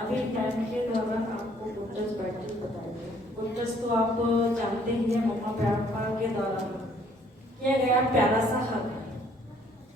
अभी टाइम के दौरान आपको गुड टच बैड टच बताएंगे। गुड टच तो आप जानते ही हैं, मम्मा पापा के द्वारा किया गया प्यारा सा हक,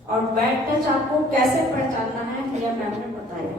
और बैड टच आपको कैसे पहचानना है यह मैम ने बताया।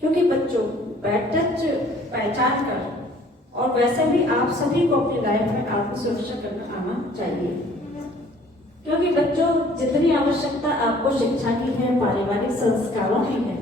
क्योंकि बच्चों बैड टच पहचान कर, और वैसे भी आप सभी को अपनी लाइफ में आत्म सुरक्षा करना आना चाहिए। क्योंकि बच्चों जितनी आवश्यकता आपको शिक्षा की है, पारिवारिक संस्कारों की है,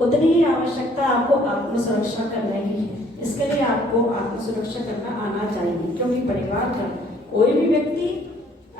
उतनी ही आवश्यकता आपको आत्म सुरक्षा करने की है। इसके लिए आपको आत्म सुरक्षा करना आना चाहिए, क्योंकि परिवार का कोई भी व्यक्ति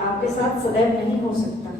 आपके साथ सदैव नहीं हो सकता।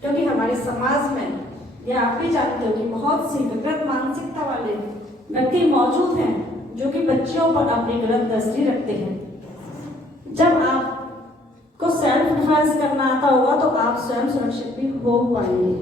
क्योंकि हमारे समाज में, यह आप भी जानते हो कि बहुत सी विकृत मानसिकता वाले व्यक्ति मौजूद हैं जो कि बच्चियों पर अपनी गलत दृष्टि रखते हैं। जब आपको सेल्फ डिफेंस करना आता होगा तो आप स्वयं सुरक्षित भी हो पाएंगे।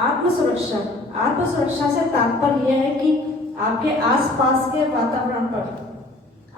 आत्म सुरक्षा से तात्पर्य यह है कि आपके आसपास के वातावरण पर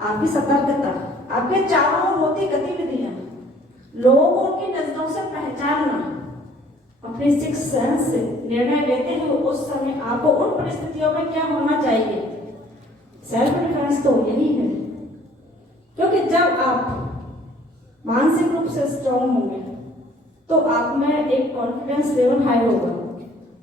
आपकी सतर्कता, आपके चारों ओर होती गतिविधियां, लोगों की नजरों से पहचानना, अपनी सिक्स सेंस से निर्णय लेते हुए उस समय आपको उन परिस्थितियों में क्या होना चाहिए। सेल्फ डिफेंस तो यही है। क्योंकि जब आप मानसिक रूप से स्ट्रॉन्ग होंगे तो आप में एक कॉन्फिडेंस लेवल हाई होगा,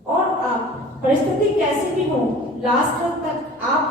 और आप परिस्थिति कैसी भी हो लास्ट तक आप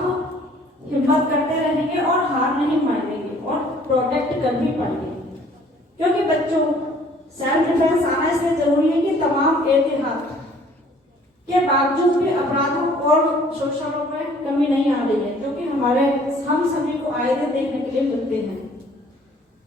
हिम्मत करते रहेंगे और हार नहीं मानेंगे और प्रोटेक्ट कर भी पाएंगे। क्योंकि बच्चों सेल्फ डिफेंस आना इसलिए जरूरी है कि तमाम एहतियात के बावजूद भी अपराधों और शोषणों में कमी नहीं आ रही है, जो कि हम सभी को आए दिन देखने के लिए मिलते हैं।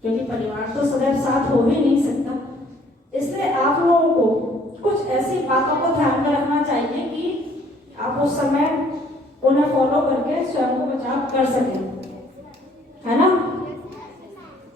क्योंकि परिवार तो सदैव साथ हो ही नहीं सकता, इसलिए आप लोगों को कुछ ऐसी बातों को ध्यान में रखना चाहिए कि आप उस समय उन्हें फॉलो करके स्वयं को बचाव कर सकें, है ना।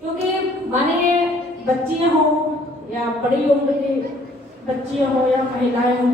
क्योंकि मानिए बच्चियां हो या बड़ी उम्र की बच्चियां हो या महिलाएं हो,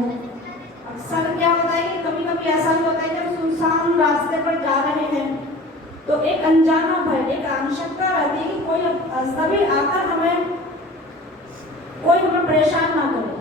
अक्सर क्या होता है कि कभी कभी ऐसा भी होता है जब सुनसान रास्ते पर जा रहे हैं तो एक अनजाना भय, एक आवश्यकता रहती है कि कोई अजनबी आकर हमें परेशान ना करे।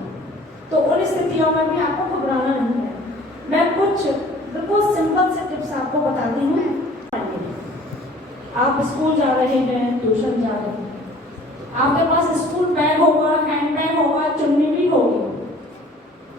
तो उन स्थितियों में भी आपको घबराना नहीं है। मैं कुछ बिल्कुल सिंपल से टिप्स आपको बताती हूँ। आप स्कूल जा रहे हैं, ट्यूशन जा रहे हैं, आपके पास स्कूल बैग होगा, हैंड बैग होगा, चुन्नी भी होगी,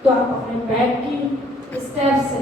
तो आप अपने बैग की स्टेप से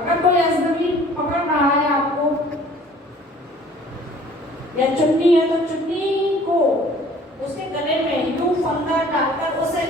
अगर कोई अजनबी पकड़ रहा है आपको या चुन्नी है तो चुन्नी को उसके गले में यूं फंदा डालकर उसे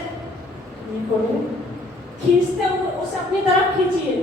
खींचते हुए उसे अपनी तरफ खींचिए।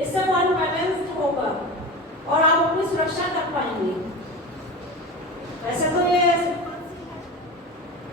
इससे वो अनबैलेंस्ड होगा और आप अपनी सुरक्षा कर पाएंगे। वैसे तो ये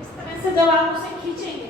इस तरह से जब आप उसे खींचेंगे,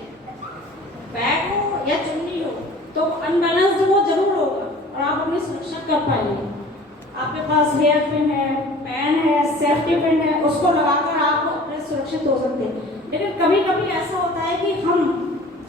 बैग हो या चुन्नी हो, तो अनबैलेंस्ड वो जरूर होगा और आप अपनी सुरक्षा कर पाएंगे। आपके पास हेयर पिन है, पेन है, सेफ्टी पिन है, उसको लगाकर आप अपने सुरक्षित हो सकते हैं। लेकिन कभी कभी ऐसा होता है कि हम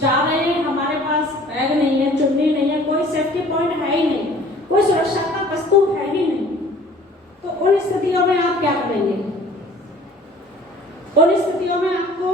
जा रहे हैं, हमारे पास बैग नहीं है, चुन्नी नहीं है, कोई सेफ्टी पॉइंट है ही नहीं, कोई सुरक्षात्मक वस्तु है ही नहीं, तो उन स्थितियों में आप क्या करेंगे। उन स्थितियों में आपको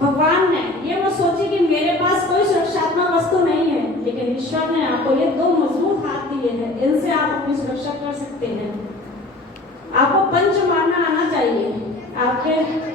भगवान ने ये मत सोचिए कि मेरे पास कोई सुरक्षात्मक वस्तु नहीं है, लेकिन ईश्वर ने आपको ये दो मजबूत हाथ दिए हैं, इनसे आप अपनी सुरक्षा कर सकते हैं। आपको पंच मारना आना चाहिए, आपके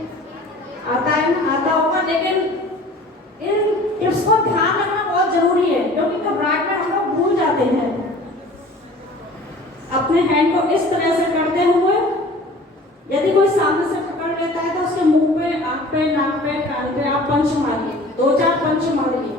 आता होगा, लेकिन इन टिप्स को ध्यान रखना बहुत जरूरी है। क्योंकि घबराहट में हम लोग भूल जाते हैं। अपने हैंड को इस तरह से करते हुए यदि कोई सामने से पकड़ लेता है तो उसके मुंह पे, आंख पे, नाक पे, कान पे आप पंच मारिए, 2-4 पंच मारिए।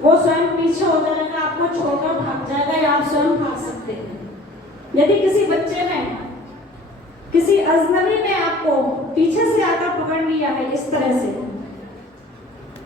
वो स्वयं पीछे हो जाएगा, आपको छोड़कर भाग जाएगा या आप स्वयं भाग सकते हैं। यदि किसी बच्चे ने, किसी अजनबी ने आपको पीछे से आकर पकड़ लिया है इस तरह से,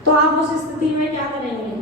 तो आप उस स्थिति में क्या करेंगे।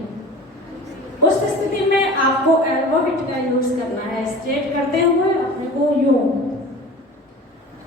उस स्थिति में आपको एल्बो हिट का यूज करना है, स्ट्रेट करते हुए अपने को यूं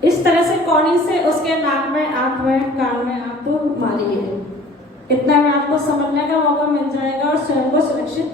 इस तरह से कोनी से उसके नाक में, आंख में, कान में आप मारिए। इतना में आपको समझने का मौका मिल जाएगा और स्वयं को सुरक्षित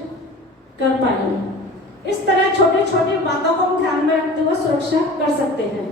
कर पाएंगे। इस तरह छोटी छोटी बातों को हम ध्यान में रखते हुए सुरक्षा कर सकते हैं।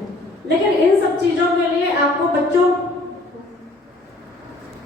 लेकिन इन सब चीजों के लिए आपको बच्चों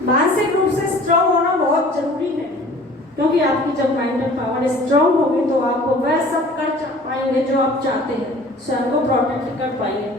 मानसिक रूप से स्ट्रांग होना बहुत जरूरी है, क्योंकि आपकी जब मेंटल पावर स्ट्रांग होगी तो आप वह सब कर पाएंगे जो आप चाहते हैं, स्वयं को प्रोटेक्ट कर पाएंगे।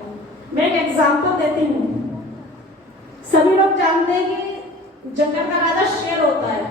मैं एक एग्जांपल देती हूँ। सभी लोग जानते हैं कि जंगल का राजा शेर होता है।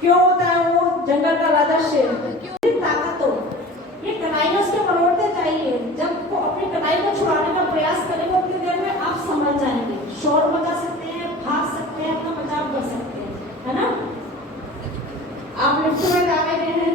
क्यों होता है वो जंगल का राजा शेर? ताकत हो, ये कनाइयों से मरोड़ते चाहिए। जब वो अपनी कनाई को छुड़ाने का प्रयास करेंगे उतनी देर में आप समझ जाएंगे, शोर मचा सकते हैं, भाग सकते हैं, अपना बचाव कर सकते हैं, है ना। आप लिफ्ट में जा रहे हैं,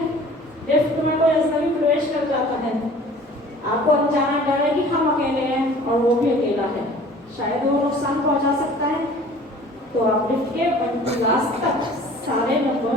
लिफ्ट में कोई अजनबी प्रवेश कर जाता है, आपको अनजाना डर है कि हम अकेले हैं और वो भी अकेला है, शायद वो नुकसान पहुंचा सकता है। तो आप लिफ्ट के लास्ट तक सारे नंबर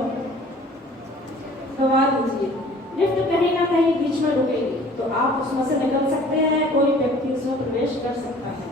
दबा दीजिए। लिफ्ट कहीं ना कहीं बीच में रुकेगी तो आप उसमें से निकल सकते हैं, कोई व्यक्ति उसमें प्रवेश कर सकता है।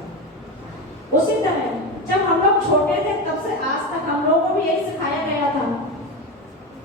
उसी तरह जब हम लोग छोटे थे तब से आज तक हम लोगों को भी यही सिखाया गया था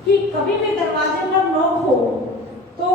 कि कभी भी दरवाजे पर नॉक हो तो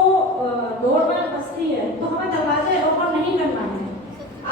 डोरबेल बजती है तो हमें दरवाजे ओपन नहीं करना है।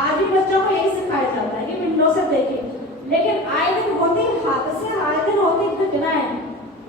आज भी बच्चों को यही सिखाया जाता है कि विंडो से देखें, लेकिन आए दिन होती हादसे, आए दिन होती घटनाएं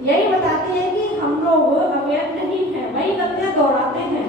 यही बताती है कि हम लोग अवेयर नहीं है, वही गलतियां दोहराते हैं।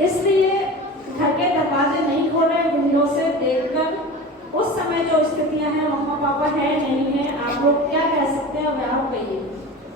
इसलिए घर के दरवाजे नहीं खोले, विंडो से देखकर उस समय जो स्थितियां हैं, मम्मा पापा है नहीं है, आप लोग क्या कह सकते हैं वह आप कहिए।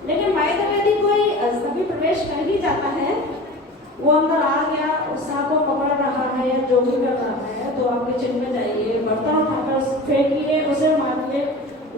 लेकिन बाय द वे यदि कोई अजनबी प्रवेश कर ही जाता है, वो अंदर आ गया, उस को पकड़ रहा है या जो भी कर रहा है, तो आप किचन में जाइए, बर्तन उठाकर फेंकिए, उसे मारिए,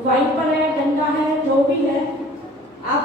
वाइपर है, डंडा है, जो भी है, आप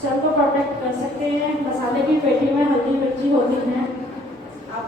स्वयं को प्रोटेक्ट कर सकते हैं। मसाले की पेटी में हल्दी मिर्ची होती है, आप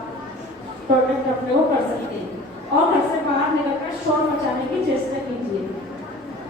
प्रोटेक्ट अपने को कर सकते हैं। और घर से बाहर निकलकर शोर मचाने की चेष्टा कीजिए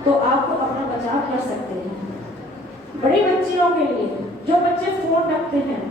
तो आप अपना बचाव कर सकते हैं। बड़ी बच्चियों के लिए, जो बच्चे फोन रखते हैं,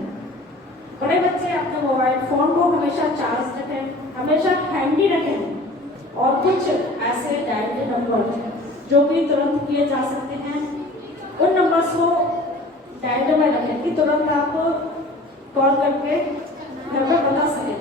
बड़े बच्चे अपने मोबाइल फोन को हमेशा चार्ज रखें, हमेशा हैंडी रखें, और कुछ ऐसे डायल नंबर जो कि तुरंत किए जा सकते हैं, उन नंबर्स को डायल में रखें कि तुरंत आप कॉल करके घर पर बता सकें।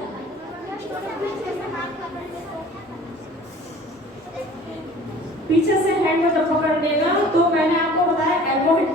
पीछे से हैंड में जब पकड़ लेगा तो मैंने आपको बताया एल्बो हिट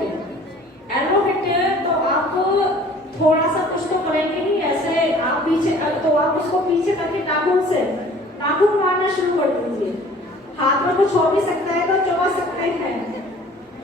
तो आप थोड़ा सा कुछ तो करेंगे ही, ऐसे आप पीछे तो आप उसको पीछे करके नाखून मारना शुरू कर दीजिए। हाथ में कुछ हो भी सकता है तो चबा सकते हैं,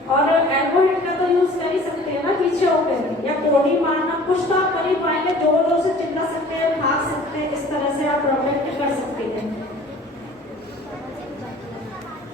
और एल्बो हिट का तो यूज कर ही सकते हैं ना, पीछे होकर या कोड़ी मारना, कुछ तो आप कर ही पाएंगे, जोर जोर से चिल्ला सकते हैं, भाग सकते हैं, इस तरह से आप प्रोटेक्ट कर सकते हैं।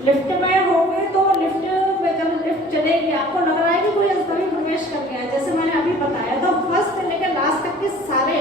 लिफ्ट में होंगे तो लिफ्ट में जब लिफ्ट चलेगी आपको नजर आएगी कोई अजनबी प्रवेश कर गया है, जैसे मैंने अभी बताया, तो फर्स्ट से लेकर लास्ट तक के सारे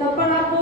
नंबर आपको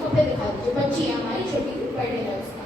कपड़े दिखा दीजिए। बच्ची है हमारी, छोटी बर्थडे है उसका।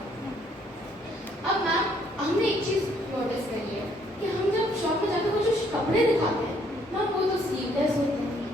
अब मैम हमने एक चीज नोटिस करी है कि हम जब शॉप में जाकर कुछ कपड़े दिखाते हैं मैम, वो तो स्लीवलेस होते हैं,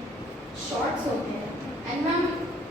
शॉर्ट्स होते हैं, एंड मैम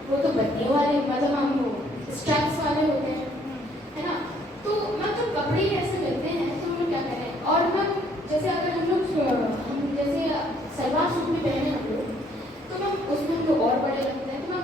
वो तो बत्तियों वाले, मतलब हम वो स्ट्रैप्स वाले होते हैं, है ना। तो मैम जब कपड़े ऐसे मिलते हैं तो हम क्या करें। और मैम जैसे अगर हम जैसे सलवार सूट में पहने हम लोग, तो मैम उसमें हम लोग और बड़े लगते हैं, तो मैम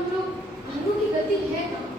हम लोग की गति है कहाँ?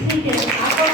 ठीक है, आपको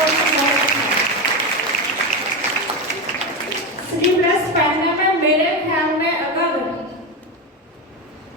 स्लीवलेस पहनने में मेरे ख्याल में अगर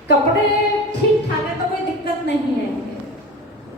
कपड़े ठीक ठाक है तो कोई दिक्कत नहीं है।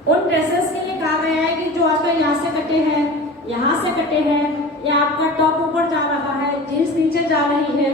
उन ड्रेसेस के लिए कहा गया है कि जो आपका यहाँ से कटे हैं, यहाँ से कटे हैं, या आपका टॉप ऊपर जा रहा है, जींस नीचे जा रही है,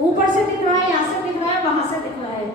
ऊपर से दिख रहा है, यहाँ से दिख रहा है, वहां से दिख रहा है,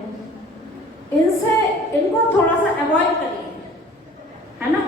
इनको थोड़ा सा अवॉइड करिए, है ना।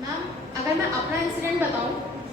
मैम अगर मैं अपना इंसिडेंट बताऊं,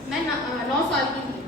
मैं 9 साल की थी,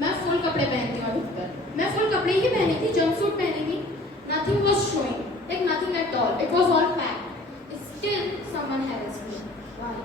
मैं फुल कपड़े पहनती हूँ अधिकतर, मैं फुल कपड़े ही पहनी थी, जंपसूट पहनी थी, nothing was showing, like nothing at all, it was all packed, still someone harassed me. Why?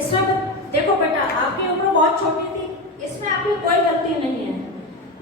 इसमें देखो बेटा, आपकी उम्र बहुत छोटी थी, इसमें आपकी कोई गलती नहीं है,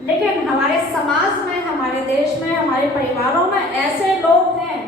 लेकिन हमारे समाज में, हमारे देश में, हमारे परिवारों में ऐसे लोग हैं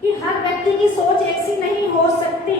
कि हर व्यक्ति की सोच एक सी नहीं हो सकती।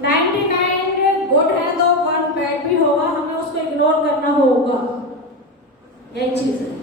99 गुड है तो 1 बैड भी होगा, हमें उसको इग्नोर करना होगा, यही चीज है।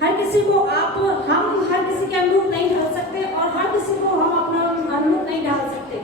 हर किसी को हम हर किसी के अनुरूप नहीं ढल सकते और हर किसी को हम अपना अनुरूप नहीं ढाल सकते।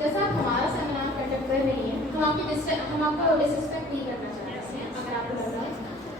जैसा आप हमारा सेमिनार कंडक्ट कर रही हैं, हम आपका डिसरिस्पेक्ट नहीं करना चाह रहे हैं अगर आपको लग रहा है,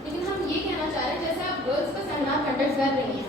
लेकिन हम ये कहना चाह रहे हैं जैसे आप गर्ल्स का सेमिनार कंडक्ट कर रही हैं,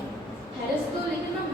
हैरेस तो लेकिन हम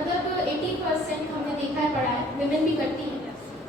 मतलब 80% हमने देखा है, पढ़ा है, विमेन भी करती हैं,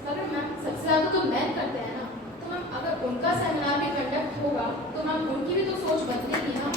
अगर मैम सबसे ज़्यादा तो मैन करते हैं ना, तो मैम अगर उनका सेमिनार भी कंडक्ट होगा तो मैम उनकी भी तो सोच बदलेगी ना।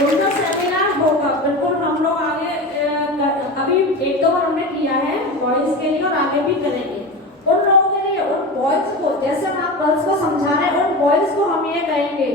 उनका सेमिनार होगा बिल्कुल, हम लोग आगे अभी 1-2 बार हमने किया है बॉयज के लिए और आगे भी करेंगे। उन लोगों के लिए, उन बॉयज को, जैसे हम आप गर्ल्स को समझा रहे हैं, उन बॉयज को हम ये कहेंगे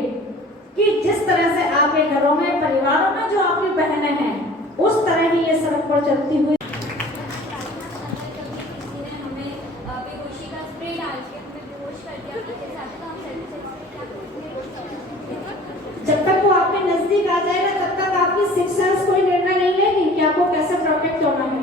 कि जिस तरह से आपके घरों में, परिवारों में जो आपकी बहनें हैं, उस तरह ही ये सड़क पर चलती हुई जब तक वो आपके नजदीक आ जाएगा तब तक आपकी सिक्स सेंस कोई निर्णय नहीं लेगी कि आपको कैसे प्रोटेक्ट होना है।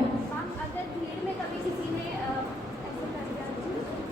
अगर भीड़ में कभी किसी ने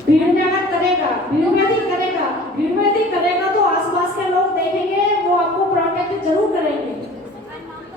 भीड़ में अगर करेगा, भीड़ में यदि करेगा तो आसपास के लोग देखेंगे, वो आपको प्रोटेक्ट जरूर करेंगे।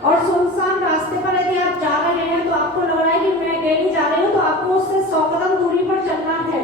और सुनसान रास्ते पर यदि आप जा रहे हैं तो आपको लग रहा है कि मैं कहीं जा रही हूँ, तो आपको उससे 100 कदम दूरी पर चलना है।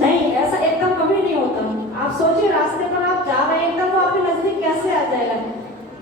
नहीं, ऐसा एकदम कभी नहीं होता। आप सोचिए, रास्ते पर आप जा रहे हैं, एकदम वो आपके नजदीक कैसे आ जाएगा?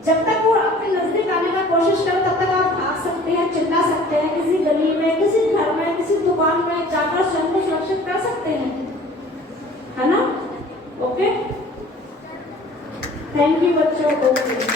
जब तक वो आपके नजदीक आने का कोशिश करे तब तक आप भाग सकते हैं, चिल्ला सकते हैं, किसी गली में, किसी घर में, किसी दुकान में जाकर स्वयं को सुरक्षित कर सकते हैं, है ना? ओके, थैंक यू बच्चों को।